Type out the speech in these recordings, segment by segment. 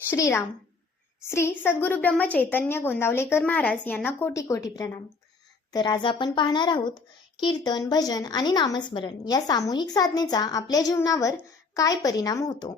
श्रीराम. श्री सद्गुरु ब्रह्म चैतन्य गोंदावलेकर महाराज यांना कोटी कोटी प्रणाम. तर आज आपण पाहणार आहोत कीर्तन, भजन आणि नामस्मरण या सामूहिक साधनेचा आपल्या जीवनावर काय परिणाम होतो.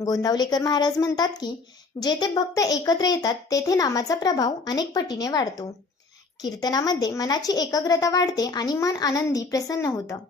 गोंदावलेकर महाराज म्हणतात की जेथे भक्त एकत्र येतात तेथे नामाचा प्रभाव अनेक पटीने वाढतो. कीर्तनामध्ये मनाची एकाग्रता वाढते आणि मन आनंदी प्रसन्न होतं.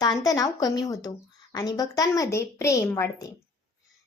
ताणतणाव कमी होतो आणि भक्तांमध्ये प्रेम वाढते.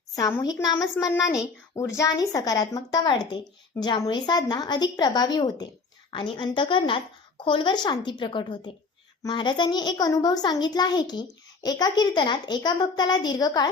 सामूहिक नामस्मरणाने ऊर्जा आणि सकारात्मकता वाढते, ज्यामुळे साधना अधिक प्रभावी होते आणि अंतःकरणात खोलवर शांती प्रकट होते. महाराजांनी एक अनुभव सांगितला आहे की एका कीर्तनात एका भक्ताला दीर्घकाळ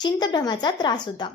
चिंतभ्रमाचा त्रास होता,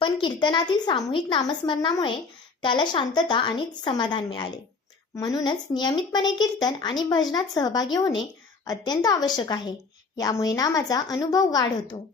पण कीर्तनातील सामूहिक नामस्मरणामुळे त्याला शांतता आणि समाधान मिळाले. म्हणूनच नियमितपणे कीर्तन आणि भजनात सहभागी होणे अत्यंत आवश्यक आहे. यामुळे नामाचा अनुभव गाढ होतो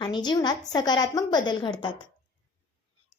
आणि जीवनात सकारात्मक बदल घडतात.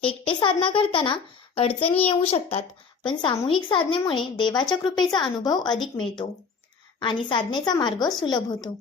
एकटे साधना करताना अडचणी येऊ शकतात, पण सामूहिक साधनेमुळे देवाच्या कृपेचा अनुभव अधिक मिळतो आणि साधनेचा मार्ग सुलभ होतो.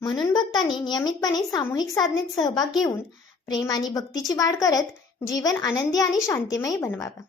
म्हणून भक्तांनी नियमितपणे सामूहिक साधनेत सहभाग घेऊन प्रेम आणि भक्तीची वाढ करत जीवन आनंदी आणि शांतिमय बनवावं.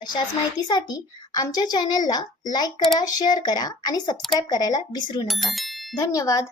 अशाच माहितीसाठी आमच्या चॅनलला लाईक करा, शेअर करा आणि सबस्क्राईब करायला विसरू नका. धन्यवाद.